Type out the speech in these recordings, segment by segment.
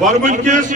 वर्मुल्किस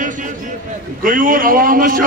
Gayur अवामस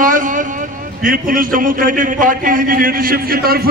peoples democratic party हंदी leadership की तरफ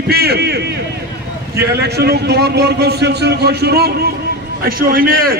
अपील कि इलेक्शन दौर गो सिलसिल गो शुरू अशो उम्मीद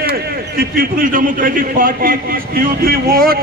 कि पीपल्स डेमोक्रेटिक पार्टी दियो तुम वोट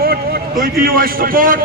तुम दियो सपोर्ट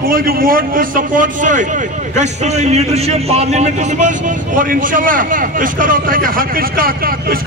तुद वोट तो सपोर्ट सो लीडरशिप पार्लियामेंटस मज और इंशाल्लाह इस करो तक हक कत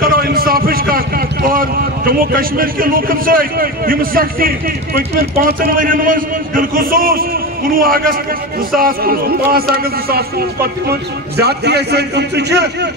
करो इंसाफ कत और जम्मू कश्मीर के लूकन सम सख्ती पकम 5 वर्यन मज बिलखुसूस 19 अगस्त 2019 5 अगस्त 2019 पत्म ज्यादती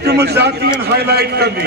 तम ज्यादती हाईलाइट करने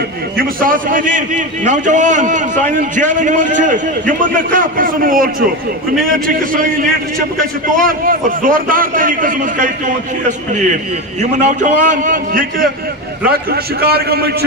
सासमदी नौजवान सान जेलन मज पर्सन वोल उम्मीद कि सी लीडरशिप गि तौर और जोरदार तरीके मज कर तुद केस प्लीड नौजवान ये ड्रग शिकार गमत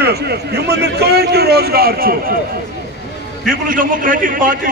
कहीं रोजगार पीपल्स डेमोक्रेटिक पार्टी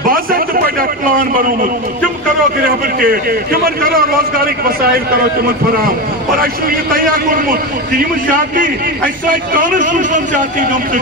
बाज़ाब्त पे प्लान बनोमुत तुम करो रिहेबिलिटेट तुम करो रोजगार वसाइल करो तुम फराम और यह तैयार कोर्मुत कि ज्यादती कॉन्स्टिट्यूशनल ज्यादती गमत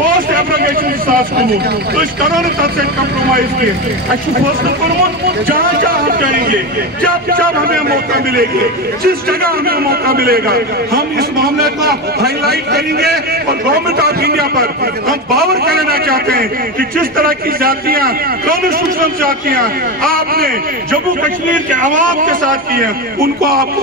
पोस्ट एब्रोगेशन 2019 करो तथ कंप्रोमाइज कह फैसला कोर्मुत जहाँ जहाँ हम करेंगे जब जब हमें मौका मिलेगा जिस जगह हमें मौका मिलेगा हम इस मामले को हाईलाइट करेंगे और गवर्नमेंट ऑफ इंडिया पर हम पावर करना चाहते हैं कि जिस तरह की जातियां कॉन्स्टिट्यूशनल जातियां आपने जम्मू कश्मीर के अवाम के साथ की हैं उनको आपको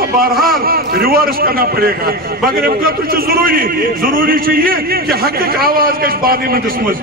बहरहाल रिवर्स करना पड़ेगा मगर जरूरी चाहिए कि हक आवाज गई पार्लियामेंट मज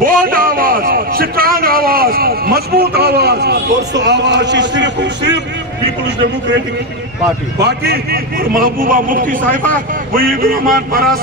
बोल्ड आवाज स्ट्रांग आवाज मजबूत आवाज और सो आवाज सिर्फ और सिर्फ पीपल्स डेमोक्रेटिक पार्टी और महबूबा मुफ्ती साहिबा वहीद रहमान परा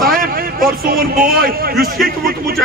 साहिब और सोन बोय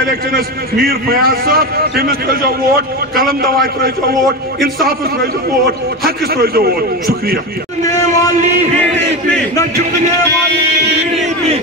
इलेक्शनस मीर फयाज साहब तमिस त्रो वोट कलम दवाई त्रो वोट इंसाफ त्रो वोट हक त्रो वोट शुक्रिया न झुकने वाली बीजेपी न झुकने वाली बीजेपी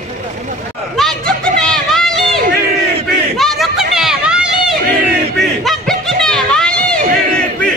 न रुकने वाली बीजेपी न बिकने वाली बीजेपी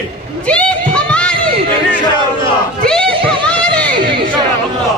जीत हमारी इंशाअल्लाह जीत हमारी इंशाअल्लाह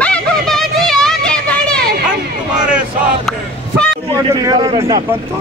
महबूबा जी आगे बढ़े हम तुम्हारे साथ हैं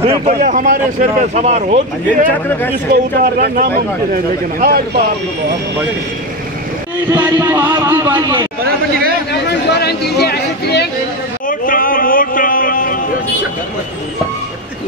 बिल्कुल ये हमारे सिर पे सवार हो चुकी है इसको उतारना नामुमकिन है लेकिन आज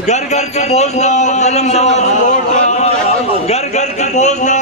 घर घर के बोझना कलम दवा घर घर के बोझना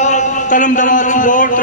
कलम दवा वोट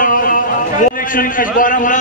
इलेक्शन बारामूला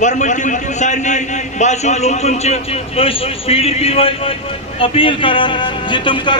वर्मुल्किन सारे बाशु लोकन PDP अपील कर तुम कर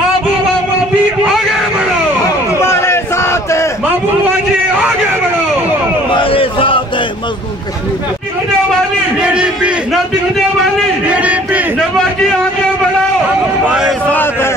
महबूबा मुफ्ती आगे बढ़ो तुम्हारे साथ है महबूबा जी आगे बढ़ो तुम्हारे साथ है मजदूर कश्मीर बिकने वाली PDP न बिकने वाली PDP न बाकी आगे बढ़ो तुम्हारे साथ है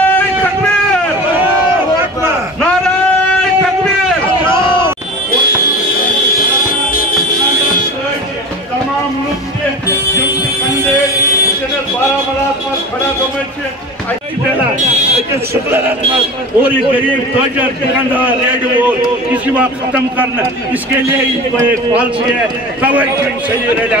और गरीब ताजर दुकानदार रेडियो किसी वक्त खत्म करना इसके लिए पॉलिसी है तवज्जो सही रहना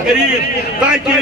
गरीब ताकि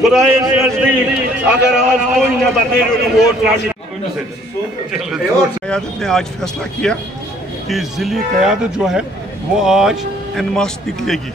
खुदाए नजदीक अगर आज कोई न बदले वोट क़यादत ने आज फैसला किया कि ज़िली क़यादत जो है वो आज एन मास निकलेगी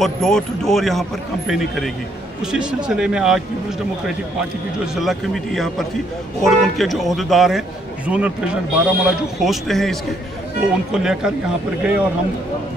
और डोर टू डोर यहाँ पर कैंपेनिंग करेगी। उसी सिलसिले में आज पीपल्स डेमोक्रेटिक पार्टी की जो ज़िला कमेटी यहाँ पर थी और उनके जो अहदेदार हैं जोनल प्रेसिडेंट बारामूला जो होस्ट हैं इसके वो उनको लेकर यहाँ पर गए और हम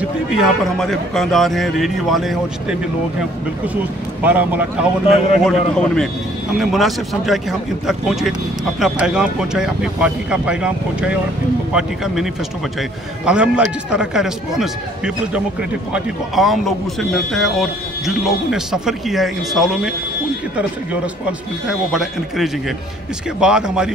जितने भी यहाँ पर हमारे दुकानदार हैं रेडियो वाले हैं और जितने भी लोग हैं बिलखुसूस बारामूला टाउन में ओल्ड टाउन में हमने मुनासिब समझा कि हम इन तक पहुँचे अपना पैगाम पहुँचाएँ अपनी पार्टी का पैगाम पहुँचाएँ और अपनी पार्टी का मैनिफेस्टो बचाएँ। अल्हम्दुलिल्लाह जिस तरह का रिस्पॉन्स पीपल्स डेमोक्रेटिक पार्टी को आम लोगों से मिलता है और जिन लोगों ने सफ़र किया है इन सालों में उनकी तरफ से जो रिस्पॉन्स मिलता है वो बड़ा इनक्रेजिंग है। इसके बाद हमारी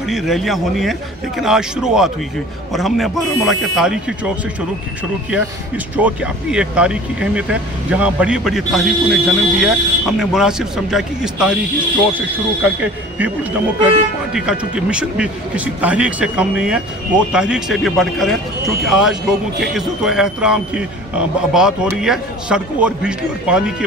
बड़ी रैलियाँ होनी हैं लेकिन आज शुरुआत हुई थी और हमने बारामूला के तारीखी चौक से शुरू किया। इस चौक की अपनी एक तारीखी अहमियत है जहाँ बड़ी बड़ी तहरीकों ने जन्म दिया है। हमने मुनासिब समझा कि इस तहरीक इस दौर से शुरू करके पीपल्स डेमोक्रेटिक पार्टी का चूँकि मिशन भी किसी तहरीक से कम नहीं है, वो तहरीक से भी बढ़कर है, क्योंकि आज लोगों के इज़्ज़त और एहतराम की बात हो रही है, सड़कों और बिजली और पानी की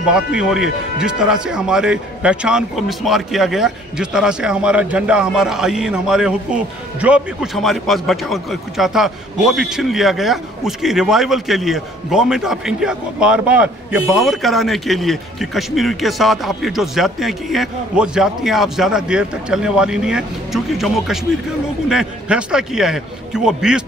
बात नहीं हो रही है। जिस तरह से हमारे पहचान को मिसमार किया गया, जिस तरह से हमारा झंडा, हमारा आईन, हमारे हुकूक, जो भी कुछ हमारे पास बचा कुछ था वो भी छीन लिया गया, उसकी रिवाइवल के लिए गवर्नमेंट ऑफ इंडिया को बार बार ये बावर कराने के लिए कि कश्मीर के साथ आपने जो ज़्यादतियाँ की हैं वो ज़्यादतियाँ आप ज़्यादा देर तक चलने वाली नहीं है, क्योंकि जम्मू कश्मीर के लोगों ने फैसला किया है कि वो 20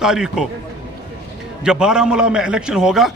तारीख को जब बारामूला में इलेक्शन होगा,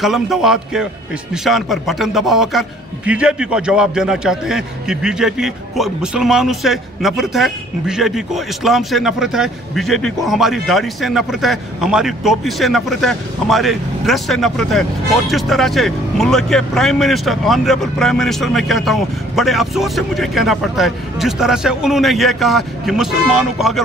कलम दवात के इस निशान पर बटन दबाकर बीजेपी को जवाब देना चाहते हैं कि बीजेपी को मुसलमानों से नफरत है, बीजेपी को इस्लाम से नफरत है, बीजेपी को हमारी दाढ़ी से नफरत है, हमारी टोपी से नफरत है, हमारे ड्रेस से नफरत है। और जिस तरह से मुल्क के prime minister, honourable prime minister मैं कहता हूँ, बड़े अफसोस से मुझे कहना पड़ता है, जिस तरह से उन्होंने ये कहा कि मुसलमानों को अगर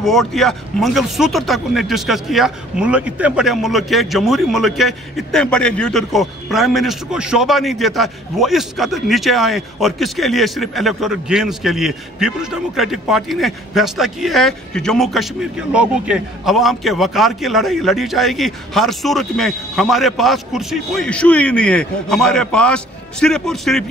वोट दिया, मंगलसूत्र तक उन्होंने डिस्कस किया। मुल्क इतने बड़े मुल्क के, जमहूरी मुल्क के इतने बड़े लीडर को, प्राइम मिनिस्टर को शोभा नहीं देता वो इस कदर नीचे आए, और किसके लिए? सिर्फ इलेक्टोरल गेन्स के लिए। पीपल्स डेमोक्रेटिक पार्टी ने फैसला किया है कि जम्मू कश्मीर के लोगों के, अवाम के वकार की लड़ाई लड़ी जाएगी। हर सूरत में हमारे पास कुर्सी कोई इशू ही नहीं है, हमारे पास सिर्फ और सिर्फ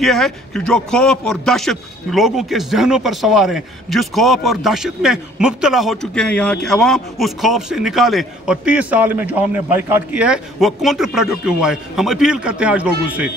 ये है कि जो खौफ और दहशत लोगों के जहनों पर सवार हैं, जिस खौफ और दहशत में मुब्तला हो चुके हैं यहाँ के अवाम, उस खौफ से निकालें। और 30 साल में जो हमने बाइकाट किया है वो काउंटर प्रोडक्टिव हुआ है। हम अपील करते हैं आज लोगों से,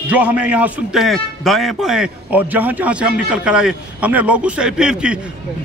जो हमें यहाँ सुनते हैं दाएं बाएं और जहाँ जहाँ से हम निकल कर आए, हमने लोगों से अपील की,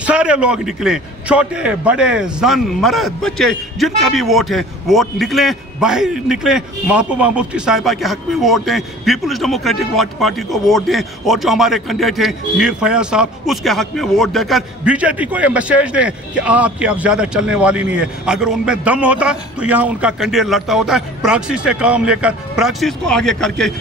सारे लोग निकलें, छोटे बड़े, जन मर्द बच्चे, जिनका भी वोट है, वोट निकलें, बाहर निकलें, महबूबा मुफ्ती साहिबा के हक में वोट दें, पीपल्स डेमोक्रेटिक पार्टी को वोट दें, और जो हमारे कैंडिडेट हैं मीर फयाज साहब, उसके हक में वोट देकर बीजेपी को ये मैसेज दें कि आपकी अब ज़्यादा चलने वाली नहीं है। अगर उनमें दम होता तो यहाँ उनका कैंडिडेट लड़ता होता है। प्रॉक्सी से काम लेकर, प्रॉक्सी को आगे करके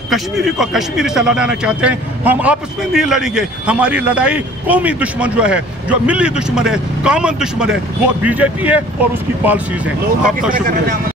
कश्मीरी को कश्मीरी से लड़ाना चाहते हैं। हम आपस में नहीं लड़ेंगे, हमारी लड़ाई कौमी दुश्मन जो है, जो मिली दुश्मन है, कॉमन दुश्मन है, वो बीजेपी है और उसकी पॉलिसीज हैं। आपका शुक्रिया।